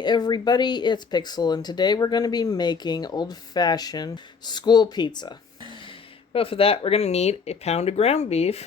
Hey everybody, it's Pixel, and today we're going to be making old-fashioned school pizza. Well, for that we're going to need a pound of ground beef.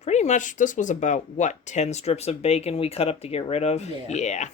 Pretty much this was about, 10 strips of bacon we cut up to get rid of? Yeah.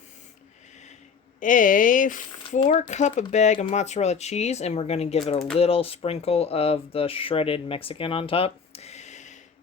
A 4-cup bag of mozzarella cheese, and we're going to give it a little sprinkle of the shredded Mexican on top.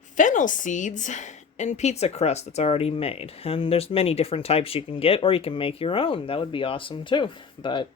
Fennel seeds and pizza crust that's already made. And there's many different types you can get, or you can make your own. That would be awesome too. But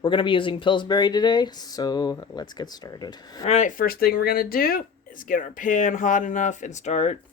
we're going to be using Pilsbury today, so let's get started. Alright, first thing we're going to do is get our pan hot enough and start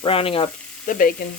browning up the bacon.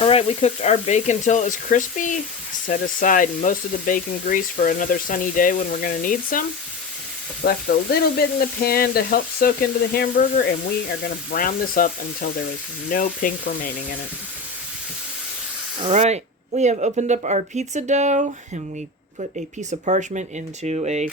Alright, we cooked our bacon till it was crispy. Set aside most of the bacon grease for another sunny day when we're going to need some. Left a little bit in the pan to help soak into the hamburger, and we are going to brown this up until there is no pink remaining in it. Alright, we have opened up our pizza dough, and we put a piece of parchment into a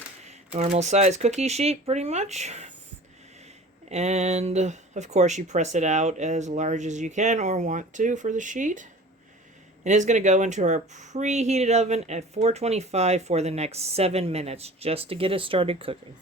normal size cookie sheet, pretty much. And, of course, you press it out as large as you can or want to for the sheet. It is going to go into our preheated oven at 425 for the next 7 minutes, just to get it started cooking.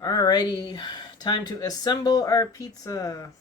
Alrighty, time to assemble our pizza.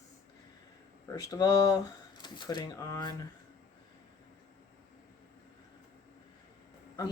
First of all, I'm putting on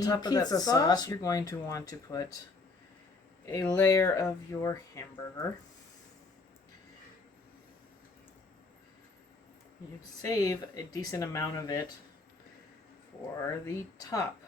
top of that sauce, you're going to want to put a layer of your hamburger. You save a decent amount of it for the top.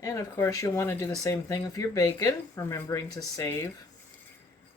And of course you'll want to do the same thing with your bacon, remembering to save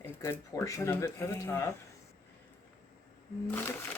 a good portion of it for the top.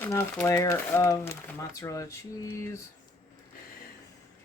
Enough layer of mozzarella cheese.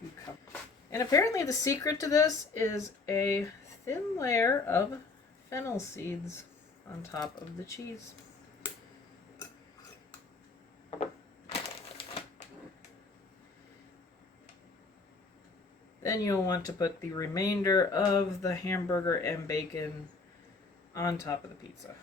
2 cups. And apparently the secret to this is a thin layer of fennel seeds on top of the cheese. Then you'll want to put the remainder of the hamburger and bacon on top of the pizza.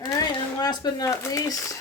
Alright, and last but not least,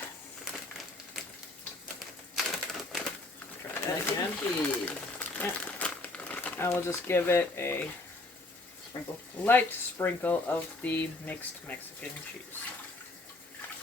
try that again. Yeah. I will just give it a light sprinkle of the mixed Mexican cheese.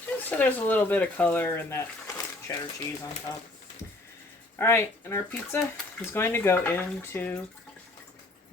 Just so there's a little bit of color and that cheddar cheese on top. Alright, and our pizza is going to go into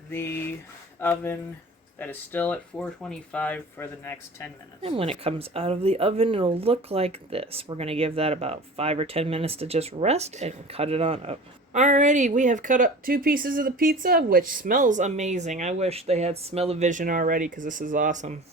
the oven that is still at 425 for the next 10 minutes. And when it comes out of the oven, it'll look like this. We're going to give that about 5 or 10 minutes to just rest and cut it on up. Alrighty, we have cut up 2 pieces of the pizza, which smells amazing. I wish they had smell-o-vision already, because this is awesome.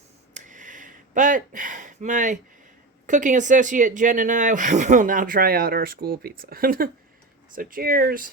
But my cooking associate Jen and I will now try out our school pizza. So cheers!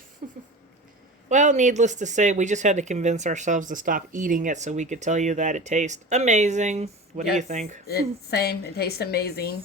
Well, needless to say, we just had to convince ourselves to stop eating it so we could tell you that it tastes amazing. What do you think? Same. It tastes amazing.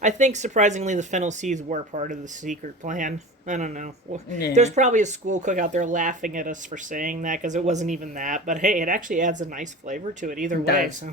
I think, surprisingly, the fennel seeds were part of the secret plan. I don't know. Yeah. There's probably a school cook out there laughing at us for saying that, because it wasn't even that. But hey, it actually adds a nice flavor to it either way. So.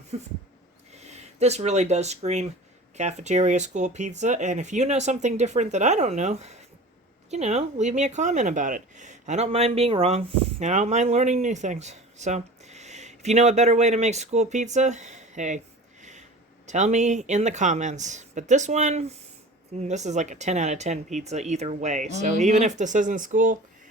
This really does scream Cafeteria school pizza, and if you know something different that I don't know, leave me a comment about it. I don't mind being wrong. I don't mind learning new things. So, if you know a better way to make school pizza, hey, tell me in the comments. But this is like a 10 out of 10 pizza either way. So, even if this isn't school,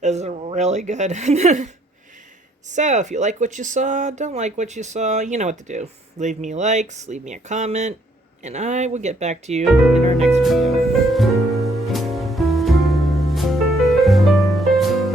this is really good. So, if you like what you saw, don't like what you saw, you know what to do. Leave me likes, leave me a comment, and I will get back to you in our next video.